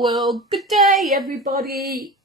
Well, good day, everybody.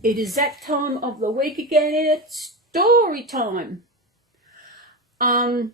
It is that time of the week again. It's story time. I'm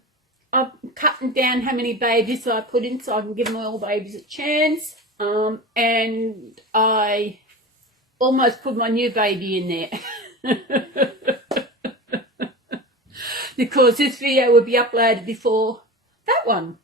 cutting down how many babies I put in so I can give my all babies a chance. And I almost put my new baby in there. Because this video will be uploaded before that one.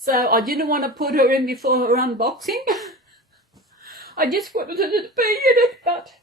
So I didn't want to put her in before her unboxing. I just wanted her to be in it, but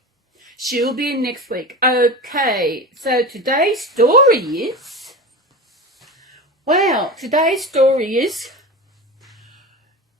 she'll be in next week. Okay, so today's story is...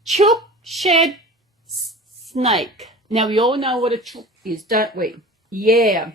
Chook Shed Snake. Now, we all know what a chook is, don't we? Yeah.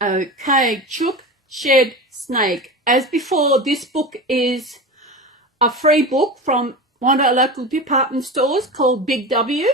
Okay, Chook Shed Snake. As before, this book is a free book from one of our local department stores called Big W.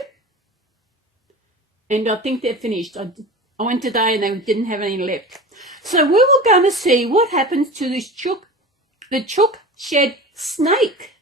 And I think they're finished. I went today and they didn't have any left. So we were going to see what happens to this the Chook Shed Snake.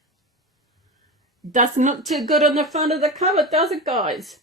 Doesn't look too good on the front of the cover, does it, guys?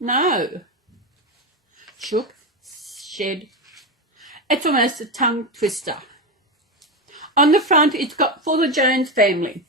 No. Chook Shed. It's almost a tongue twister. On the front, it's got for the Jones family.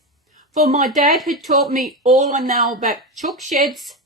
For my dad, who taught me all I know about chook sheds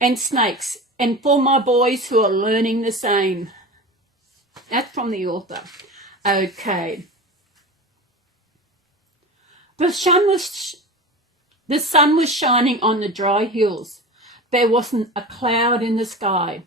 and snakes. And for my boys who are learning the same. That's from the author. Okay. The sun was shining on the dry hills. There wasn't a cloud in the sky.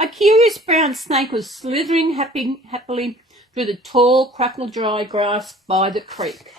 A curious brown snake was slithering happily through the tall, crackle-dry grass by the creek.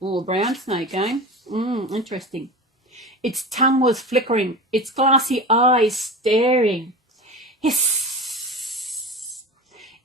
Oh, a brown snake, eh? Interesting. Its tongue was flickering, its glassy eyes staring. Hiss!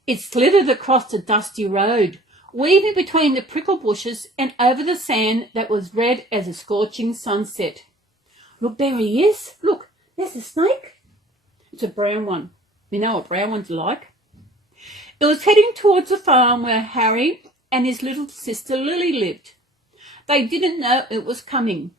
It slithered across the dusty road, weaving between the prickle bushes and over the sand that was red as a scorching sunset. Look, there he is. Look, there's a snake. It's a brown one. You know what brown ones are like. It was heading towards the farm where Harry and his little sister Lily lived. They didn't know it was coming.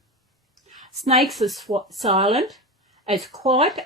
Snakes are silent, as quiet,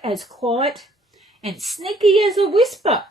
and sneaky as a whisper.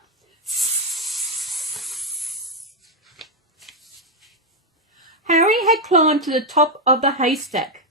Harry had climbed to the top of the haystack.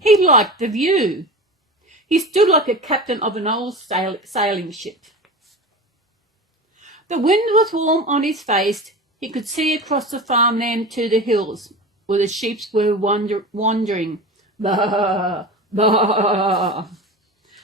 He liked the view. He stood like a captain of an old sailing ship. The wind was warm on his face. He could see across the farmland to the hills, where the sheep were wandering. Bah, bah.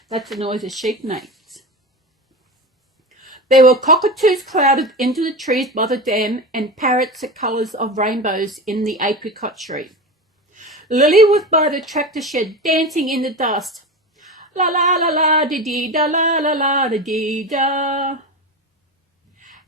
That's the noise a sheep makes. There were cockatoos crowded into the trees by the dam and parrots the colours of rainbows in the apricot tree. Lily was by the tractor shed dancing in the dust. La la la la dee dee da la la la dee da.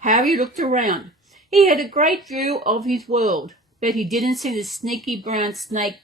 Harry looked around. He had a great view of his world, but he didn't see the sneaky brown snake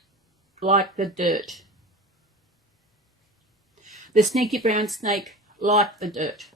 like the dirt. The sneaky brown snake liked the dirt.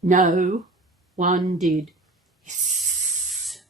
No one did. Hiss.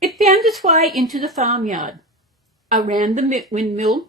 It found its way into the farmyard, around the windmill,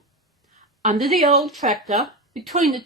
under the old tractor, between the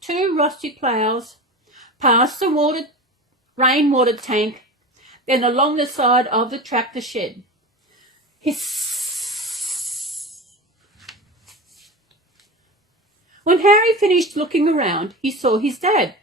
two rusty ploughs, past the rainwater tank, then along the side of the tractor shed. Hiss! When Harry finished looking around, he saw his dad,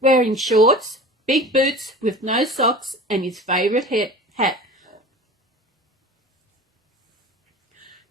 wearing shorts, big boots with no socks, and his favourite hat,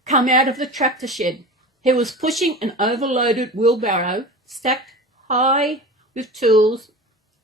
come out of the tractor shed. He was pushing an overloaded wheelbarrow, stacked high with tools,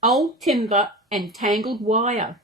old timber and tangled wire.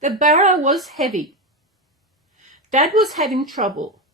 The barrow was heavy. Dad was having trouble.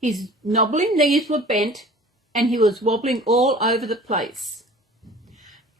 His knobbly knees were bent and he was wobbling all over the place.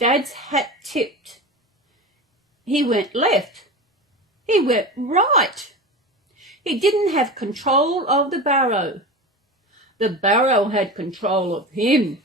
Dad's hat tipped. He went left. He went right. He didn't have control of the barrow. The barrow had control of him.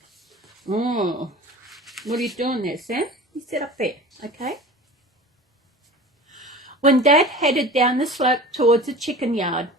Oh, what are you doing there, Sam? You sit up there, okay? When Dad headed down the slope towards the chicken yard,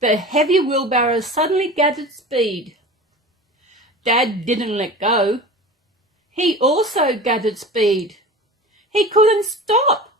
The heavy wheelbarrow suddenly gathered speed. Dad didn't let go. He also gathered speed. He couldn't stop.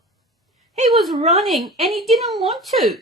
He was running and he didn't want to.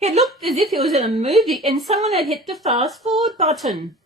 It looked as if he was in a movie and someone had hit the fast forward button.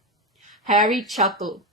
Harry chuckled.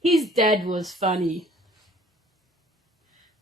His dad was funny.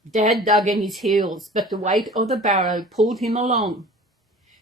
Dad dug in his heels, but the weight of the barrow pulled him along.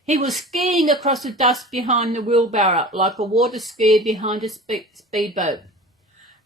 He was skiing across the dust behind the wheelbarrow like a water skier behind a speedboat.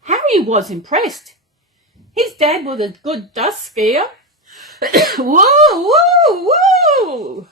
Harry was impressed. His dad was a good dust skier. Whoa, whoa, whoa!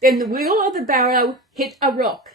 Then the wheel of the barrow hit a rock.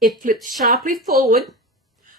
It flipped sharply forward.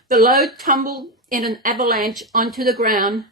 The load tumbled in an avalanche onto the ground,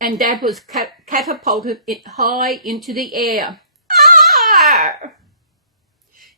and Dad was catapulted high into the air. Ah!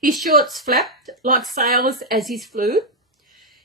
His shorts flapped like sails as he flew.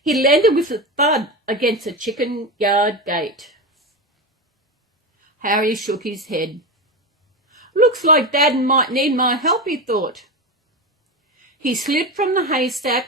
He landed with a thud against a chicken yard gate. Harry shook his head. Looks like Dad might need my help, he thought. He slid from the haystack.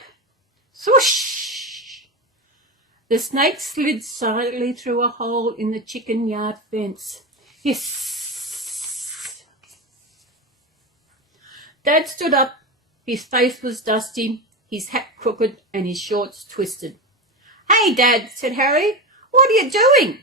Swoosh! The snake slid silently through a hole in the chicken yard fence. Hiss! Dad stood up. His face was dusty, his hat crooked, and his shorts twisted. Hey, Dad, said Harry. What are you doing?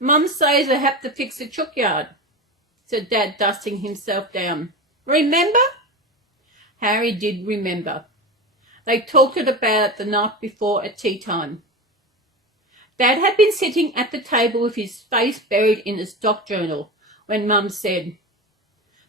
Mum says I have to fix the chook yard, said Dad, dusting himself down. Remember? Harry did remember. They talked about it the night before at tea time. Dad had been sitting at the table with his face buried in his stock journal when Mum said,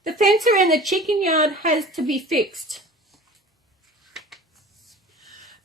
The fence around the chicken yard has to be fixed.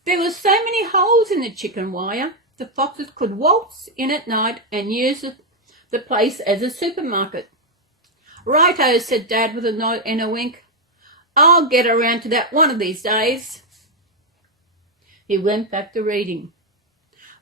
There were so many holes in the chicken wire, the foxes could waltz in at night and use the place as a supermarket. Righto, said Dad with a nod and a wink. I'll get around to that one of these days. He went back to reading.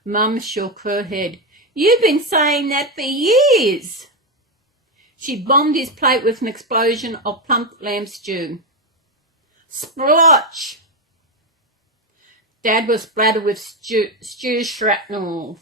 Mum shook her head. You've been saying that for years. She bombed his plate with an explosion of plump lamb stew. Splotch! Dad was splattered with stew shrapnel.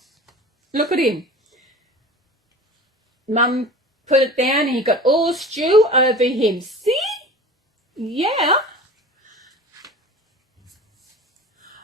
Look at him. Mum put it down and he got all stew over him. See? Yeah.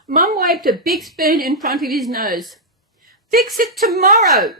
Mum waved a big spoon in front of his nose. Fix it tomorrow.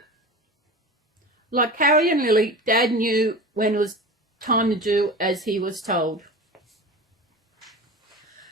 Like Harry and Lily, Dad knew when it was time to do as he was told.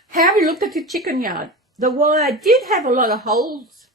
Harry looked at the chicken yard. The wire did have a lot of holes.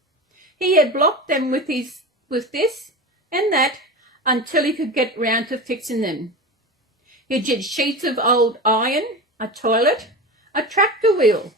He had blocked them with this and that until he could get round to fixing them. He did sheets of old iron, a toilet, a tractor wheel,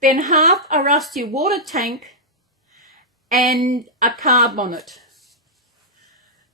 then half a rusty water tank and a car bonnet.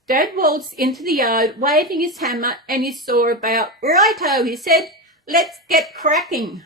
Dad waltzed into the yard, waving his hammer and his saw about. Righto, he said, let's get cracking.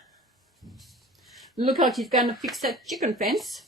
Look like he's going to fix that chicken fence.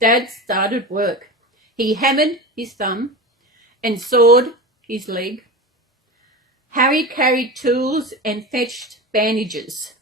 Dad started work. He hammered his thumb and sawed his leg. Harry carried tools and fetched bandages.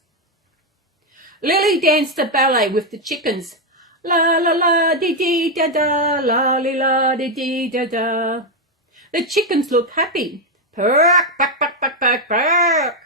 Lily danced a ballet with the chickens. La la la dee dee da da, la li la dee dee da da. The chickens looked happy. Perk, perk, perk, perk, perk, perk.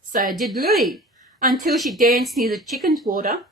So did Lily, until she danced near the chicken's water.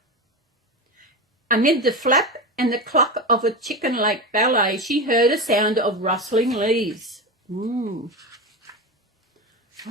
Amid the flap and the cluck of a chicken lake ballet, she heard a sound of rustling leaves. I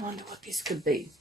wonder what this could be.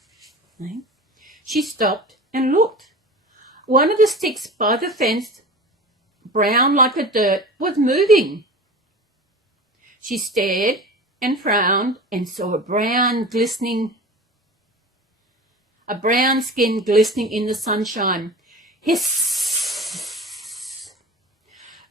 She stopped and looked. One of the sticks by the fence, brown like the dirt, was moving. She stared and frowned and saw a brown skin glistening in the sunshine. Hiss!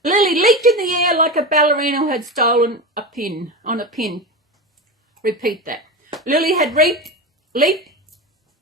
Lily leaped in the air like a ballerina who had stolen a pin. Repeat that. Lily had leaped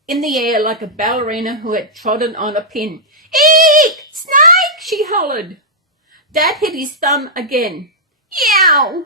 in the air like a ballerina who had trodden on a pin. Eek! Snake! She hollered. Dad hit his thumb again. Yow!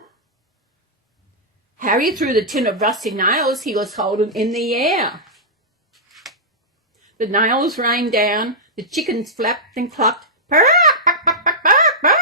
Harry threw the tin of rusty nails he was holding in the air. The nails rained down. The chickens flapped and clucked. Bark, bark, bark, bark, bark, bark.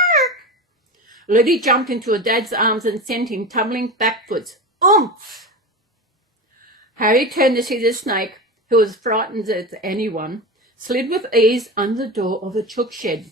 Lily jumped into her dad's arms and sent him tumbling backwards. Oomph! Harry turned to see the snake, who was frightened as anyone, slid with ease under the door of the chook shed.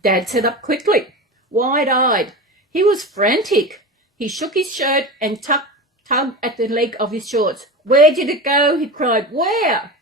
Dad sat up quickly, wide-eyed. He was frantic. He shook his shirt and tugged at the leg of his shorts. Where did it go? He cried. Where?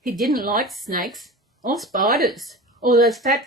He didn't like snakes or spiders or those fat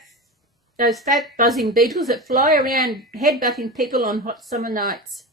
buzzing beetles that fly around headbutting people on hot summer nights.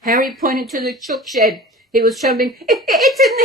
Harry pointed to the chook shed. He was trembling. It's in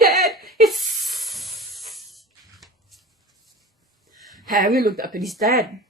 there, Dad. It's... Harry looked up at his dad.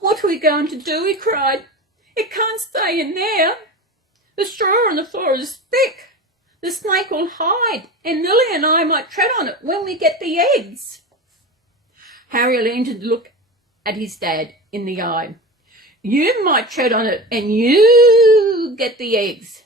What are we going to do? He cried. It can't stay in there. The straw on the floor is thick. The snake will hide, and Lily and I might tread on it when we get the eggs. Harry leaned to look at his dad in the eye. You might tread on it, and you get the eggs.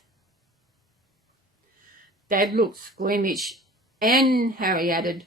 Dad looked squeamish, and Harry added,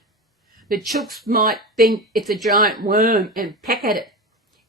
the chooks might think it's a giant worm and peck at it.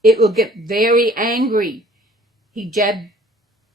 It will get very angry. He jabbed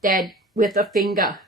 Dad with a finger.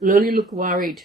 Lily looked worried.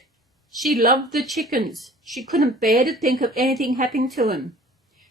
She loved the chickens. She couldn't bear to think of anything happening to him.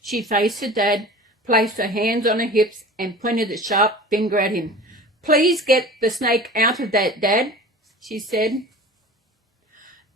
She faced her dad, placed her hands on her hips, and pointed a sharp finger at him. Please get the snake out of that, Dad, she said.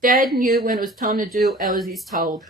Dad knew when it was time to do as he was told.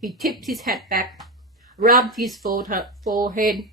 He tipped his hat back, rubbed his forehead.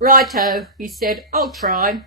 Righto, he said, I'll try.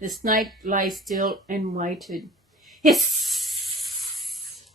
The snake lay still and waited. Hiss!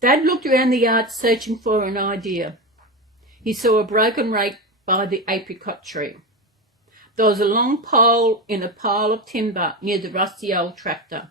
Dad looked around the yard searching for an idea. He saw a broken rake by the apricot tree. There was a long pole in a pile of timber near the rusty old tractor.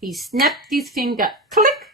He snapped his finger. Click!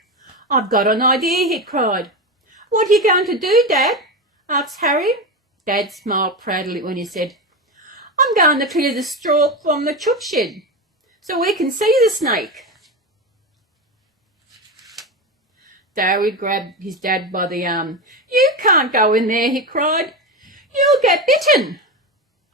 I've got an idea, he cried. What are you going to do, Dad? Asked Harry. Dad smiled proudly when he said, I'm going to clear the straw from the chook shed so we can see the snake. Harry grabbed his dad by the arm. You can't go in there, he cried. You'll get bitten.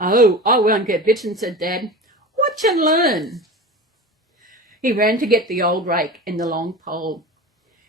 Oh, I won't get bitten, said Dad. Watch and learn. He ran to get the old rake and the long pole.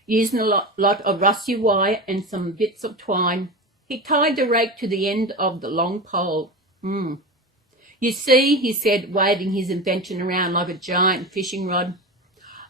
Using a lot of rusty wire and some bits of twine, he tied the rake to the end of the long pole. You see, he said, waving his invention around like a giant fishing rod,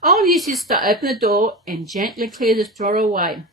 I'll use this to open the door and gently clear the straw away.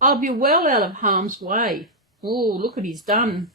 I'll be well out of harm's way. Oh, look what he's done.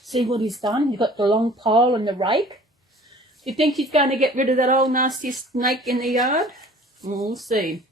See what he's done? He's got the long pole and the rake. You think he's going to get rid of that old nasty snake in the yard? We'll see.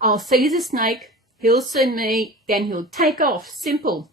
I'll see the snake, he'll see me, then he'll take off. Simple.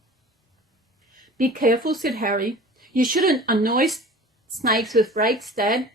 Be careful, said Harry. You shouldn't annoy snakes with rakes, Dad.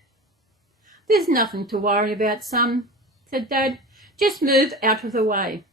There's nothing to worry about, son, said Dad. Just move out of the way.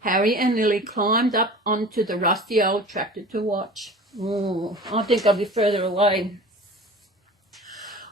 Harry and Lily climbed up onto the rusty old tractor to watch. Oh, I think I'll be further away.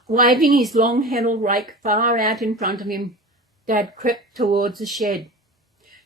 Waving his long-handled rake far out in front of him, Dad crept towards the shed.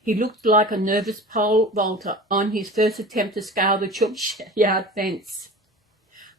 He looked like a nervous pole vaulter on his first attempt to scale the chook yard fence.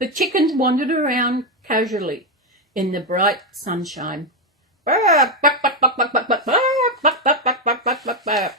The chickens wandered around casually in the bright sunshine. Bark, bark, bark, bark, bark, bark, bark, bark, bark, bark, bark, bark, bark, bark.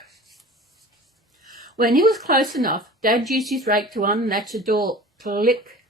When he was close enough, Dad used his rake to unlatch the door. Click.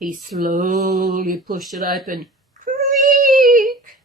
He slowly pushed it open. Creak.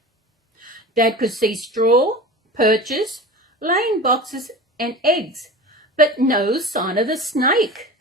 Dad could see straw, perches, laying boxes and eggs, but no sign of the snake.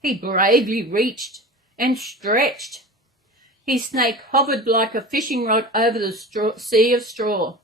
He bravely reached and stretched. His snake hovered like a fishing rod over the sea of straw.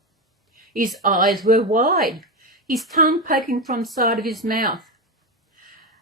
His eyes were wide, his tongue poking from the side of his mouth.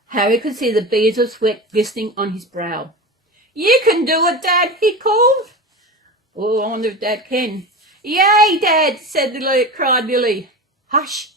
Harry could see the beads of sweat glistening on his brow. You can do it, Dad, he called. Oh, I wonder if Dad can. Yay, Dad, cried Lily. Hush,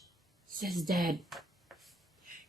says Dad.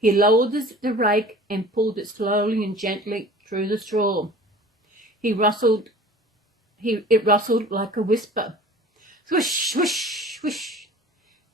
He lowered the rake and pulled it slowly and gently through the straw. It rustled like a whisper. Swish, swish, swish.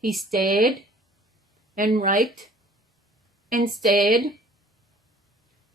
He stared and raked and stared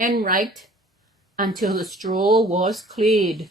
and raked until the straw was cleared.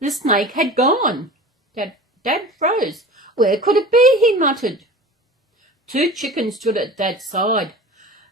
The snake had gone. Dad froze. Where could it be? He muttered. 2 chickens stood at Dad's side.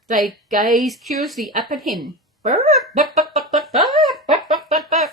They gazed curiously up at him. Burp, burp, burp, burp, burp, burp, burp, burp, burp.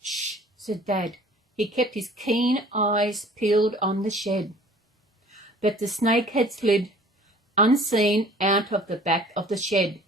Shh, said Dad. He kept his keen eyes peeled on the shed. But the snake had slid unseen out of the back of the shed.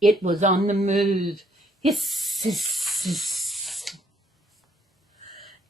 It was on the move. Hiss, hiss, hiss.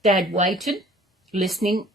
Dad waited, listening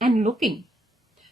and looking.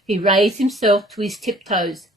He raised himself to his tiptoes.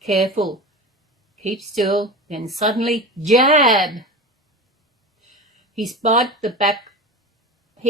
Careful. Keep still. Then suddenly, jab! He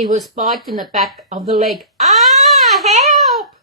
was spiked in the back of the leg. Ah, help!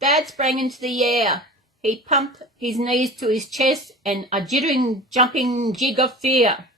Dad sprang into the air. He pumped his knees to his chest and a jittering, jumping jig of fear.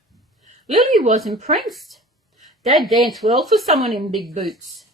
Lily was impressed. Dad danced well for someone in big boots.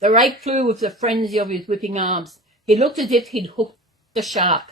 The rake flew with the frenzy of his whipping arms. He looked as if he'd hooked the shark.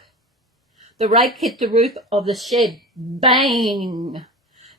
The rake hit the roof of the shed. Bang!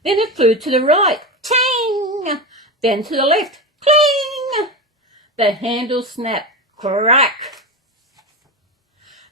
Then it flew to the right. Ting! Then to the left. Cling! The handle snapped. Crack!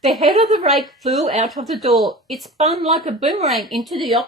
The head of the rake flew out of the door. It spun like a boomerang into the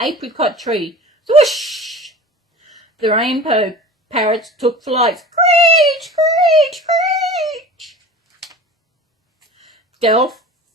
apricot tree. Swoosh! The rainbow parrots took flight. Screech! Screech! Screech!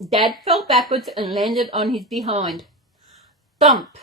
Dad fell backwards and landed on his behind. Thump!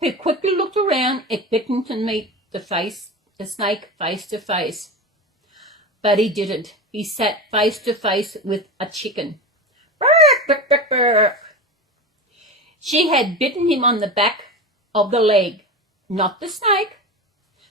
He quickly looked around, expecting to meet the snake face to face. But he didn't. He sat face to face with a chicken. Burp, burp, burp, burp. She had bitten him on the back of the leg, not the snake.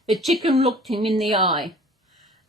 The chicken looked him in the eye.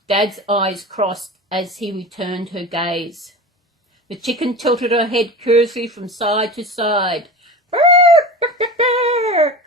Dad's eyes crossed as he returned her gaze. The chicken tilted her head curiously from side to side. Burp, burp, burp, burp.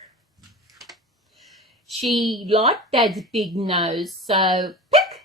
She liked Dad's big nose, so pick!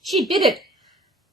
She bit it.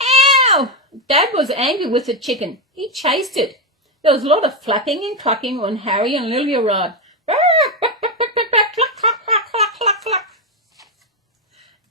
Ow! Dad was angry with the chicken. He chased it. There was a lot of flapping and clucking when Harry and Lily arrived.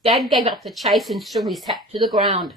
Dad gave up the chase and threw his hat to the ground.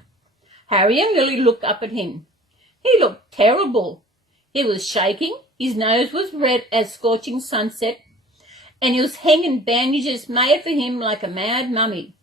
Harry and Lily looked up at him. He looked terrible. He was shaking. His nose was red as scorching sunset, and he was hanging bandages made for him like a mad mummy.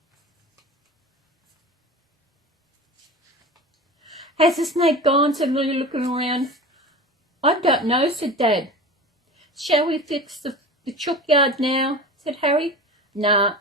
Has the snake gone? Said Lily, looking around. I don't know, said Dad. Shall we fix the chook yard now? Said Harry. Nah,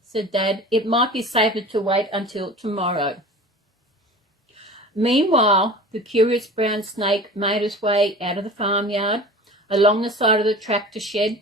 said Dad. It might be safer to wait until tomorrow. Meanwhile, the curious brown snake made its way out of the farmyard, along the side of the tractor shed,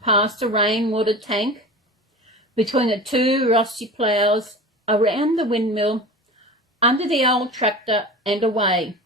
past the rainwater tank, between the 2 rusty ploughs, around the windmill, under the old tractor and away.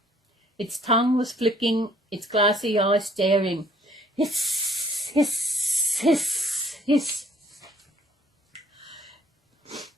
Its tongue was flicking, its glassy eyes staring. Hiss, hiss, hiss, hiss.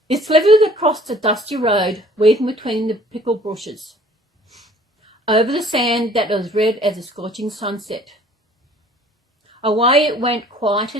It slithered across the dusty road, weaving between the pickle bushes, over the sand that was red as a scorching sunset. Away it went, quiet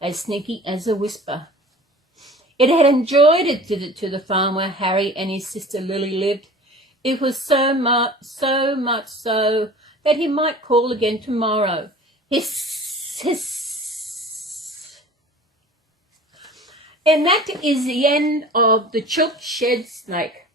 as sneaky as a whisper. It had enjoyed its visit to the farm where Harry and his sister Lily lived. It was so much so that he might call again tomorrow. Hiss, hiss. And that is the end of the chook shed snake.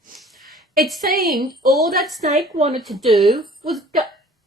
It seemed all that snake wanted to do was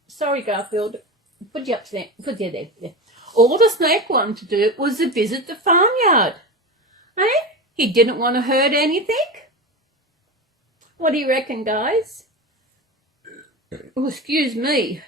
sorry, Garfield, put you up there, put you there. All the snake wanted to do was to visit the farmyard. Eh? He didn't want to hurt anything. What do you reckon, guys? Oh, excuse me.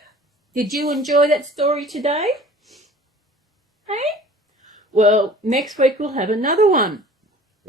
Did you enjoy that story today? Hey? Well, next week we'll have another one.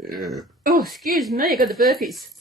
Yeah. Oh, excuse me, I got the burpees.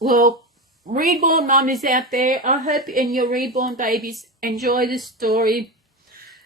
Well, Reborn mummies out there, I hope you and your Reborn babies enjoy this story.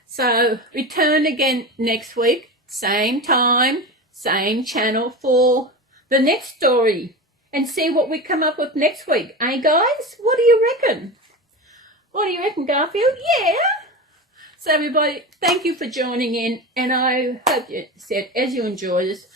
So return again next week, same time, same channel for the next story, and see what we come up with next week. Eh, guys? What do you reckon? What do you reckon, Garfield? Yeah? So everybody, thank you for joining in, and I hope you said, as you enjoy this,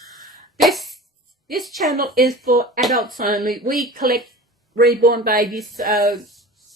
this channel is for adults only. We collect Reborn babies, so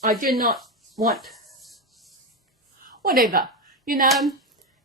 I do not want, whatever, you know,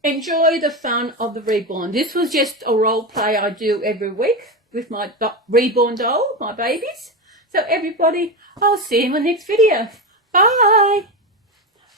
enjoy the fun of the Reborn. This was just a role play I do every week with my Reborn doll, my babies. So everybody, I'll see you in the next video. Bye.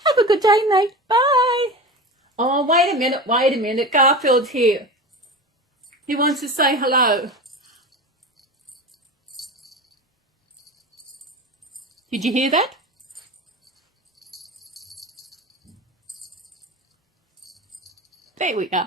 Have a good day, mate. Bye. Oh, wait a minute. Garfield's here. He wants to say hello. Did you hear that? There we go.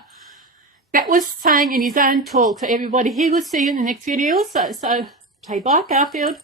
That was saying in his own talk to everybody. He will see you in the next video also. So say bye, Garfield.